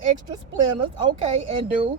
extra splinters. Okay, and do.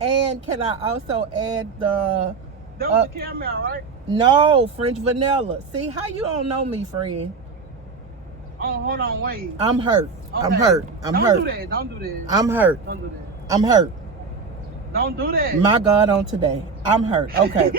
And can I also add the... That was the caramel, right? No, French vanilla. See, how you don't know me, friend? Oh, hold on, wait. I'm hurt. Okay. I'm hurt. I'm hurt. Don't do that. I'm hurt. Don't do that. I'm hurt. Don't do that. My God, on today. I'm hurt. Okay.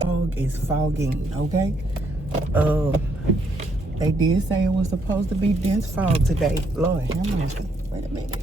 Fog is fogging, okay? They did say it was supposed to be dense fog today. Lord, have mercy. Wait a minute.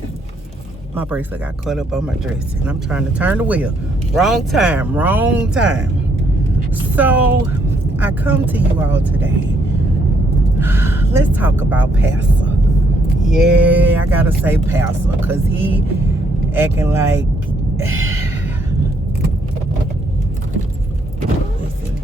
My bracelet got caught up on my dress, and I'm trying to turn the wheel. Wrong time. So, I come to you all today. Let's talk about Pasa. Yeah, I gotta say Pasa, because he acting like... Listen,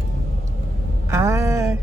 I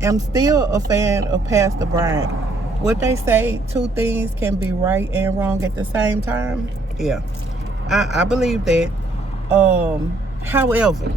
am still a fan of Pastor Brian. What they say, two things can be right and wrong at the same time. Yeah, I believe that. However,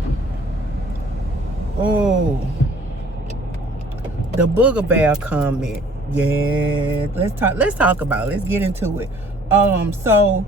the Booger Bear comment. Yeah, let's talk about it. Let's get into it. So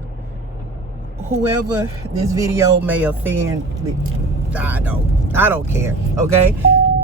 whoever this video may offend, I don't care, okay?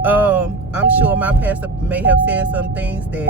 I'm sure my pastor may have said some things that,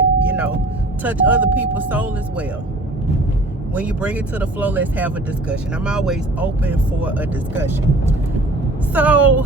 touch other people's soul as well. When you bring it to the floor, let's have a discussion. I'm always open for a discussion. So,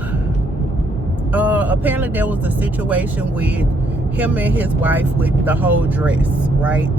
apparently there was a situation with him and his wife with the whole dress, right?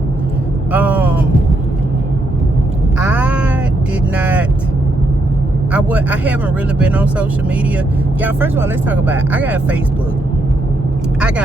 I haven't really been on social media. Y'all, first of all, let's talk about it. I got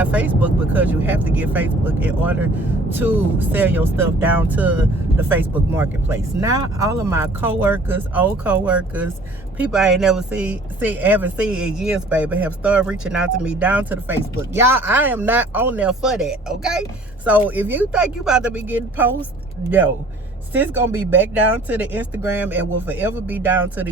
Facebook because you have to get Facebook in order to sell your stuff down to the Facebook marketplace. Now, all of my coworkers, old coworkers, people I ain't never haven't seen in years, baby, have started reaching out to me down to the Facebook. Y'all, I am not on there for that, okay? So if you think you about to be getting posts, no. Sis gonna be back down to the Instagram and will forever be down to the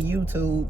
YouTube.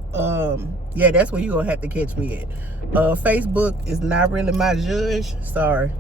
Yeah, that's where you gonna have to catch me at. Facebook is not really my judge. Sorry,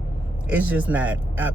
it's just not. I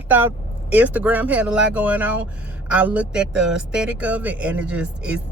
thought Instagram had a lot going on. I looked at the aesthetic of it, and it's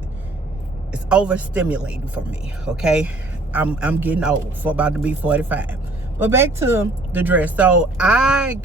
overstimulating for me. Okay, I'm getting old, for about to be 45. But back to the dress. So I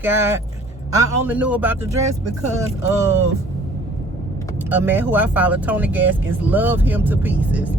only knew about the dress because of a man who I follow, Tony Gaskins. Love him to pieces.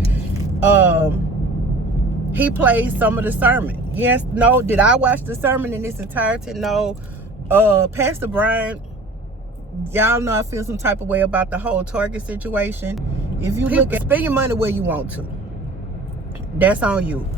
He played some of the sermon. Yes, no. Did I watch the sermon in its entirety? No. Pastor Brian, y'all know I feel some type of way about the whole Target situation. If you spend your money where you want to, that's on you.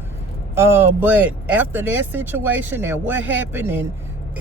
But after that situation and what happened, and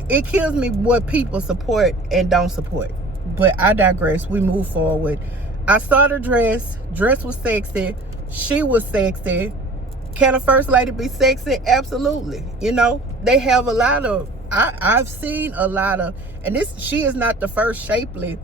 it kills me what people support and don't support. But I digress. We move forward. I saw the dress. Dress was sexy. She was sexy. Can a first lady be sexy? Absolutely. They have a lot of... I've seen a lot of... And she is not the first shapely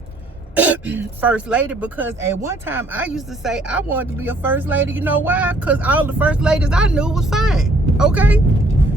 first lady, because at one time I used to say I wanted to be a first lady. You know why? Because all the first ladies I knew was fine. Okay?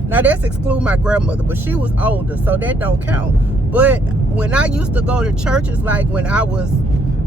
Now, that's exclude my grandmother, but she was older, so that don't count. But when I used to go to churches, like when I was,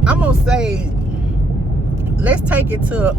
I'm going to say, let's take it to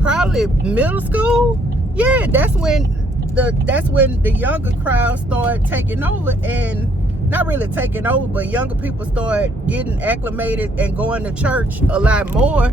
probably middle school. Yeah, that's when the younger crowd started taking over, and not really taking over, but younger people started getting acclimated and going to church a lot more.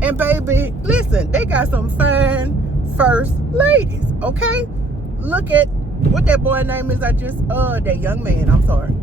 And baby, listen, they got some fine first ladies, okay? Look at what that boy name is. That young man, I'm sorry.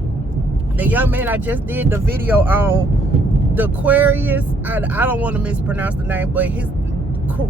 The young man I just did the video on, the Aquarius. I don't want to mispronounce the name, but his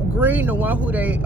Green, the one who they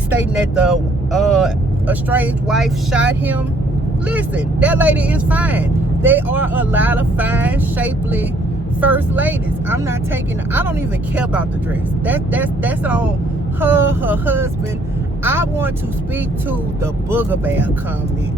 stating that the estranged wife shot him. Listen, that lady is fine. There are a lot of fine, shapely first ladies. I don't even care about the dress. That's on her husband. I want to speak to the Booger Bear comment.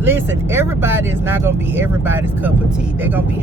Listen, everybody is not gonna be everybody's cup of tea. They're gonna be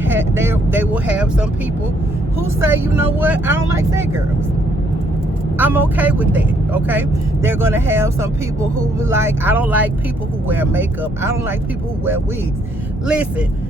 they will have some people who say, you know what, I don't like fat girls. I'm okay with that, okay? They're gonna have some people who be like, I don't like people who wear makeup. I don't like people who wear wigs. Listen,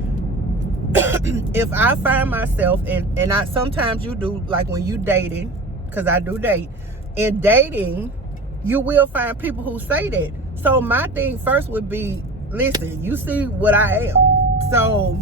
if I find myself, and I sometimes you do, like when you dating, because I do date, in dating, you will find people who say that. So my thing first would be, listen, you see what I am. So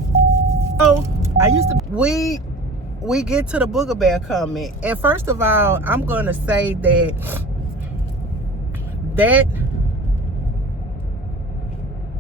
I used to, we get to the Booger Bear comment. And first of all, I'm going to say that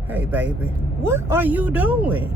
hey baby, what are you doing?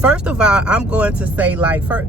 First of all, I'm going to say, like, for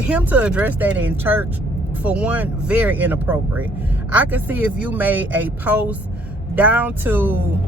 him to address that in church, for one, very inappropriate. I could see if you made a post down to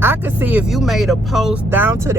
the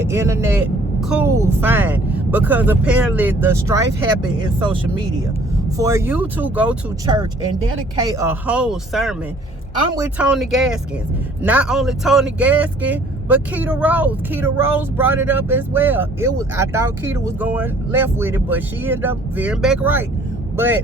internet, cool, fine, because apparently the strife happened in social media. For you to go to church and dedicate a whole sermon, I'm with Tony Gaskins. Not only Tony Gaskins, but Keita Rose. Keita Rose brought it up as well. I thought Keita was going left with it, but she ended up veering back right. But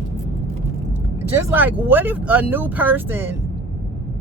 just like, what if a new person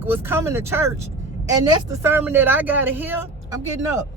was coming to church and that's the sermon that I gotta hear? I'm getting up.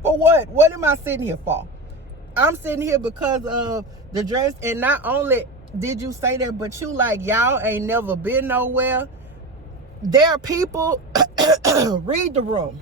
For what? What am I sitting here for? I'm sitting here because of the dress. And not only did you say that, but you like, y'all ain't never been nowhere. There are people, read the room.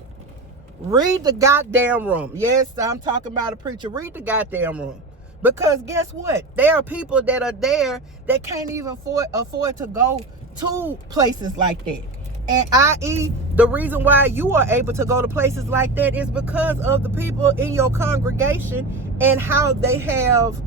Read the goddamn room. Yes, I'm talking about a preacher. Read the goddamn room. Because guess what? There are people that are there that can't even afford to go to places like that. And i.e., the reason why you are able to go to places like that is because of the people in your congregation and how they have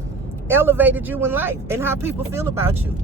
elevated you in life and how people feel about you.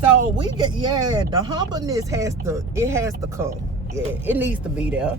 So the humbleness has to come. Yeah, it needs to be there.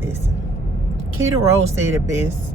Listen, Keita Rose said it best.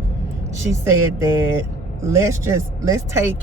She said that let's take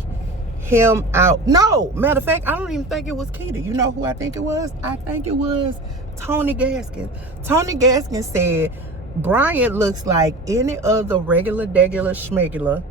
him out. No, matter of fact, I don't even think it was Keita. You know who I think it was? I think it was Tony Gaskins. Tony Gaskins said Brian looks like any other regular schmegular.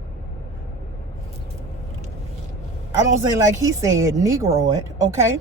I don't say like he said Negroid, okay?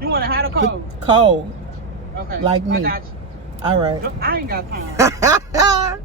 You want to have a cold? Cold. Okay. Like me. I got you. All right. I ain't got time.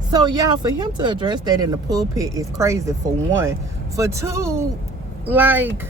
So y'all, for him to address that in the pulpit is crazy, for one. For two, like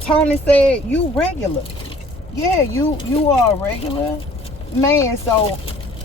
Tony said, you regular. Yeah, you are a regular man. So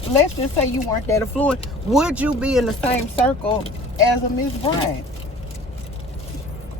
let's just say you weren't that affluent. Would you be in the same circle as a Miss Bryant?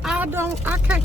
I can't.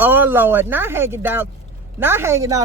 Oh Lord, not hanging out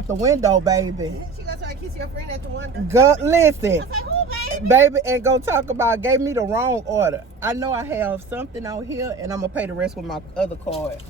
the window, baby. She gonna try to kiss your friend at the window. Go listen. I was like, who, baby, and go talk about gave me the wrong order. I know I have something out here, and I'm gonna pay the rest with my other card.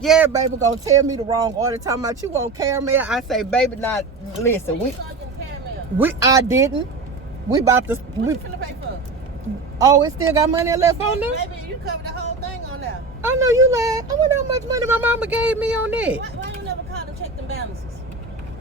Yeah, baby, gonna tell me the wrong order. Talking about you want caramel. I say, baby, not listen. I didn't. We about to. What you finna pay for? Oh, it still got money left on there? Baby, you covered the whole thing on there. I know you lied. I wonder how much money my mama gave me on that. Why you never call to check them balances?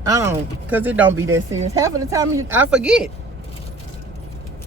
I don't, cause it don't be that serious. Half of the time I forget.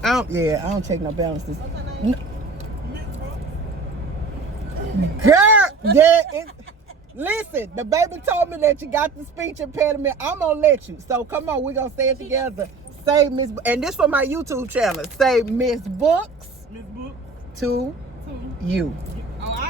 I don't check no balances. What's her name? Girl, yeah. Listen, the baby told me that you got the speech impediment. I'm gonna let you. So come on, we gonna say it together. Say Miss, and this for my YouTube channel. Say Miss Books to you.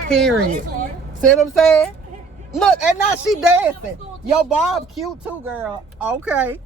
Period. See what I'm saying? Look, and now she dancing. Your Bob cute too, girl. Okay.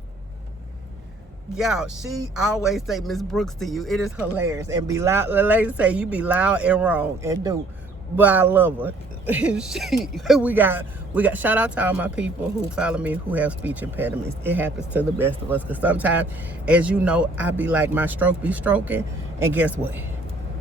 Y'all, she always say Miss Brooks to you. It is hilarious. And be loud. The lady say you be loud and wrong and do. But I love her. we got shout out to all my people who follow me who have speech impediments. It happens to the best of us. Because sometimes, as you know, I be like my stroke be stroking. And guess what?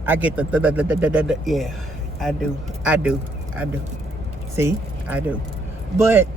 I get the yeah. I do. See? I do. But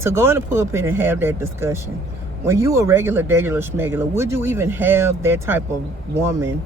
to go in the pulpit and have that discussion, when you a regular schmegular, would you even have that type of woman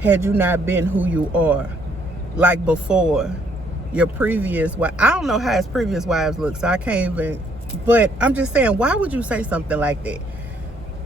had you not been who you are? Like before, your previous wife. I don't know how his previous wives look, so I can't even But I'm just saying, why would you say something like that?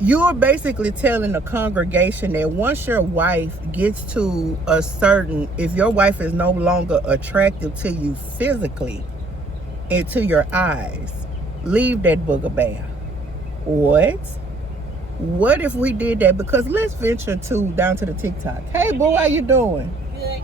You're basically telling the congregation that once your wife gets to a certain, if your wife is no longer attractive to you physically and to your eyes, leave that booger bear. What if we did that? Because let's venture down to the TikTok. Hey, boo, how you doing? Good.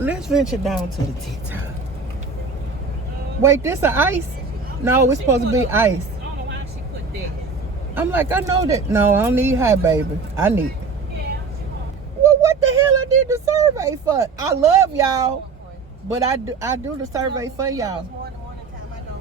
Let's venture down to the TikTok. Wait, this a ice? No, it's supposed to be ice. I don't know why she put that. I'm like, I know that. No, I don't need high, baby. I need. Well, what the hell I did the survey for? I love y'all, but I do the survey for y'all. More in the morning time, I know.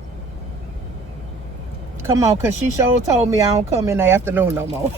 Come on, because she sure told me I don't come in the afternoon no more.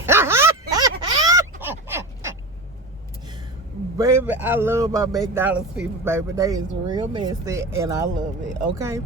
Baby, I love my McDonald's people, baby. They is real messy, and I love it, okay?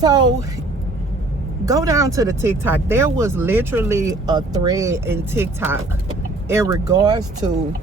So, go down to the TikTok. There was literally a thread in TikTok in regards to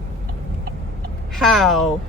how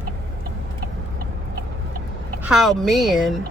men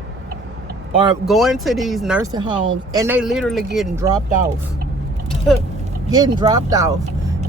are going to these nursing homes and they literally getting dropped off.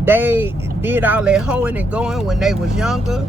They did all that hoeing and going when they was younger.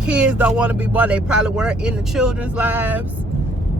Kids don't want to be born. They probably weren't in the children's lives.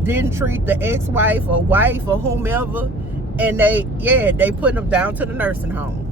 Didn't treat the ex-wife or wife or whomever. And they put them down to the nursing home.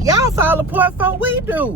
Y'all fall apart for we do.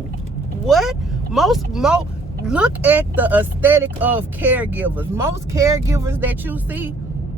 What? Most look at the aesthetic of caregivers. Most caregivers that you see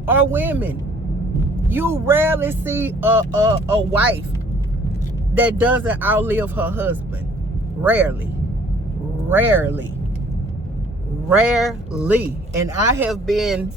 are women. You rarely see a wife that doesn't outlive her husband. Rarely. And I have been,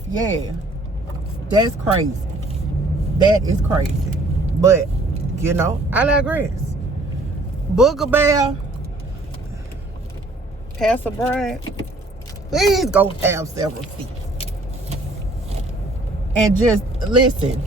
that's crazy. That is crazy. But, I digress. Booger Bear, Pastor Brian, please go have several seats. And just listen,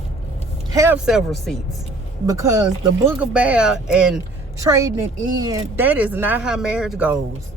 have several seats. Because the Booger Bear and trading it in, that is not how marriage goes.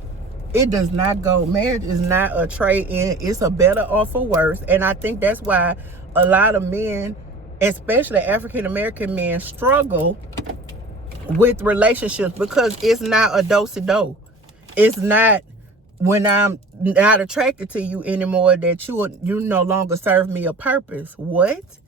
It does not go. Marriage is not a trade in. It's a better or for worse. And I think that's why a lot of men, especially African American men, struggle with relationships because it's not a do-si-do. It's not when I'm not attracted to you anymore that you no longer serve me a purpose. What?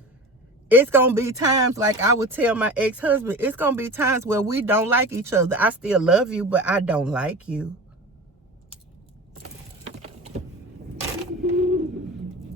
It's going to be times, like I would tell my ex-husband, it's going to be times where we don't like each other. I still love you, but I don't like you.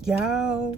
Y'all,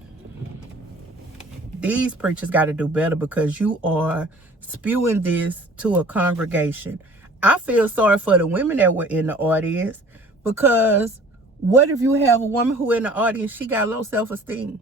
these preachers got to do better because you are spewing this to a congregation. I feel sorry for the women that were in the audience because what if you have a woman who in the audience, she got low self-esteem?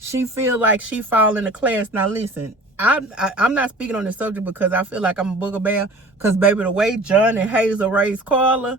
She feel like she fall in the class. Now listen, I'm not speaking on this subject because I feel like I'm a Booger Bear. Because baby, the way John and Hazel raised Carla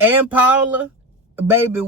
and Paula, baby,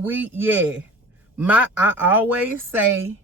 I always say,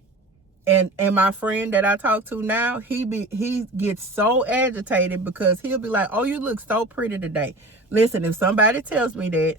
and my friend that I talk to now, he gets so agitated because he'll be like, oh, you look so pretty today. Listen, if somebody tells me that,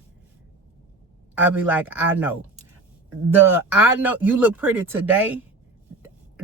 I'll be like, I know you look pretty today.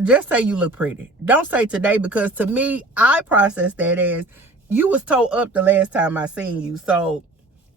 Just say you look pretty. Don't say today, because to me, I process that as you was toe up the last time I seen you. So,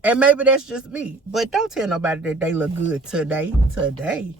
and maybe that's just me, but don't tell nobody that they look good today. Today,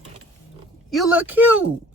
you look cute.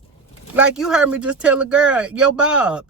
Like you heard me just tell a girl, your bob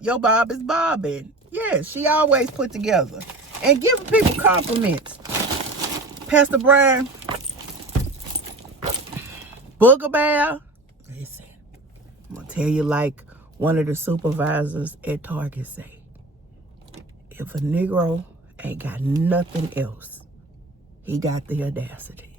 is bobbing. Yeah, she always put together. And giving people compliments. Pastor Brian, Booger Bear, listen, I'm going to tell you like one of the supervisors at Target say, if a Negro ain't got nothing else, he got the audacity.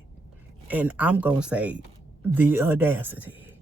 And I'm going to say the audacity,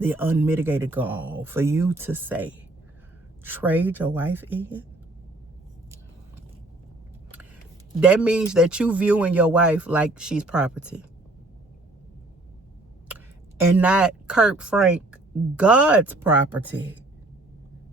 the unmitigated gall for you to say, trade your wife in. That means that you viewing your wife like she's property. And not Kurt Frank, God's property,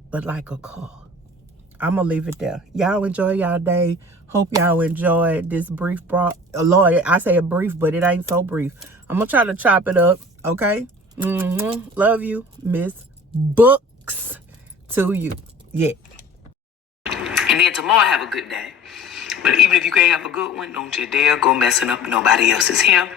but like a car. I'm going to leave it there. Y'all enjoy y'all day. Hope y'all enjoyed this brief Lord, I say a brief, but it ain't so brief. I'm going to try to chop it up, okay? Love you, Miss Books. To you. Yeah. And then tomorrow, have a good day. But even if you can't have a good one, don't you dare go messing up nobody else's hair.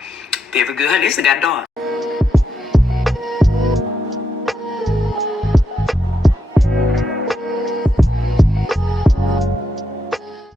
Very good, honey. This got dark.